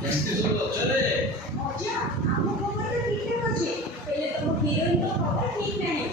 କେମିତି ସବୁ ଅଛରେ? ମଜା ଆମ ଖବର ତ ଠିକ୍ ଠାକ୍ ଅଛି, ହେଲେ ତମ ହିରୋଇନଙ୍କ ଖବର ଠିକ୍ ନାହିଁ।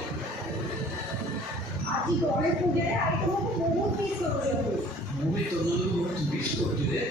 ଆଜି ଗଣେଶ ପୂଜାରେ ଆଇଟମକୁ ବହୁତ ମିସ୍ କରୁଛନ୍ତି। ମୁଁ ବି ତମମାନଙ୍କୁ ବହୁତ ମିସ୍ କରୁଛି ରେ।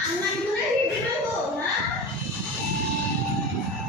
ଆମମାନଙ୍କୁ ନା ଦିଦିଙ୍କୁ ନା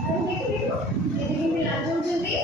ଆଉ ଦେଖିବୁ ଦିଦି କେମିତି ଲାଗୁଛନ୍ତି।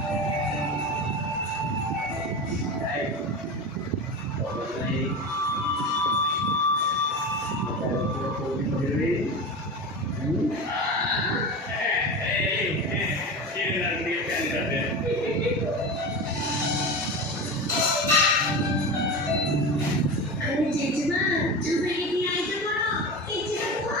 अरे जेजमा चुप ହେଇକି ଆଇଛ କଣ? କିଛି ତ କୁହ।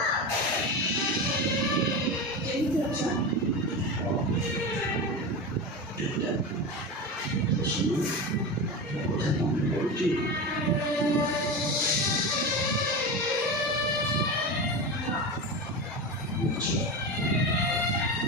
କେମିତି ଅଛ?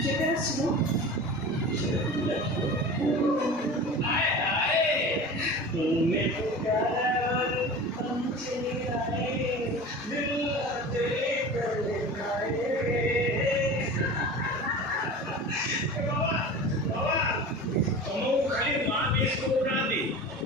କେବେ ଆସିବ? तुमने पुकारा और हम चले आए, दिल तेरे गले खाए। बाबा बाबा तुमको खाली माँ मिस करूनाहांती,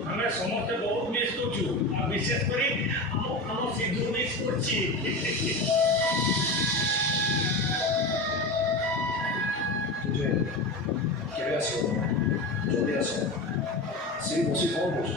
आमे समस्ते बहुत मिस करछु, आ विशेष करी हम सिद्धू मिस करछि। तुझे केवे आसो जल्दी आसो श्री बसी कौन बोझ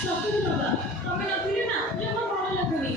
ସତରେ ବାବା ତମେ ନଥିଲେ ନା ଜମା ଭଲ ଲାଗୁନି।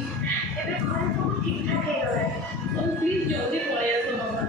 ଏବେ ଘରେ ସବୁ ଠିକ୍ ଠାକ୍ ହେଇଗଲାଣି। ତମେ ପ୍ଲିଜ୍ ଜଲ୍ଦି ପଳେଇ ଆସ ବାବା।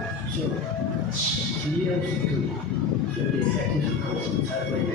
Dia itu jadi efektif kalau sebentar baik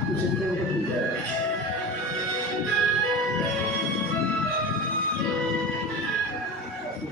itu sebenarnya tidak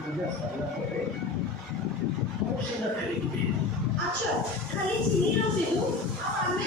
tidak salah harus ada kali ଆଚ୍ଛା ଖାଲି ଚିନି ରସିଦୁ ଆଉ ଆମେ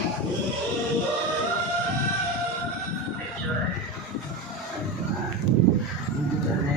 itu karena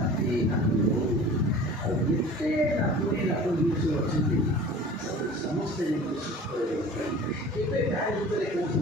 tapi aku gitu sendiri ସମସ୍ତେ ଏବେ ଗାଁ ଭିତରେ କୌଣସି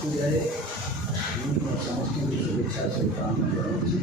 ପୂଜାରେ ସମସ୍ତଙ୍କୁ ଶୁଭେଚ୍ଛା ସହିତ ଆମେ ଜଣାଉଛି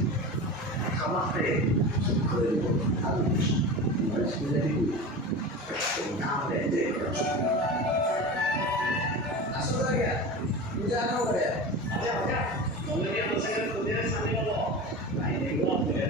ସମସ୍ତେ ସୁଖରେ ଆଉ ଗଣେଶ ପୂଜାଟିକୁ ଧୁମଧାମରେ ଏନ୍ଜୟ କରନ୍ତୁ। ଆସନ୍ତୁ ଆଜ୍ଞା ପୂଜା ଆରମ୍ଭ କରିବା। तुमने के दूसरे पूजारे सामने बोलो भाई देखो आपने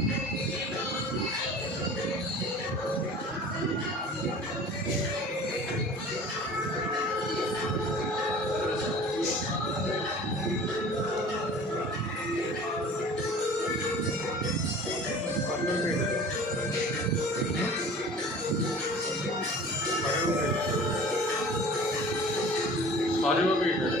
ସରିବ କେଇଟାରେ?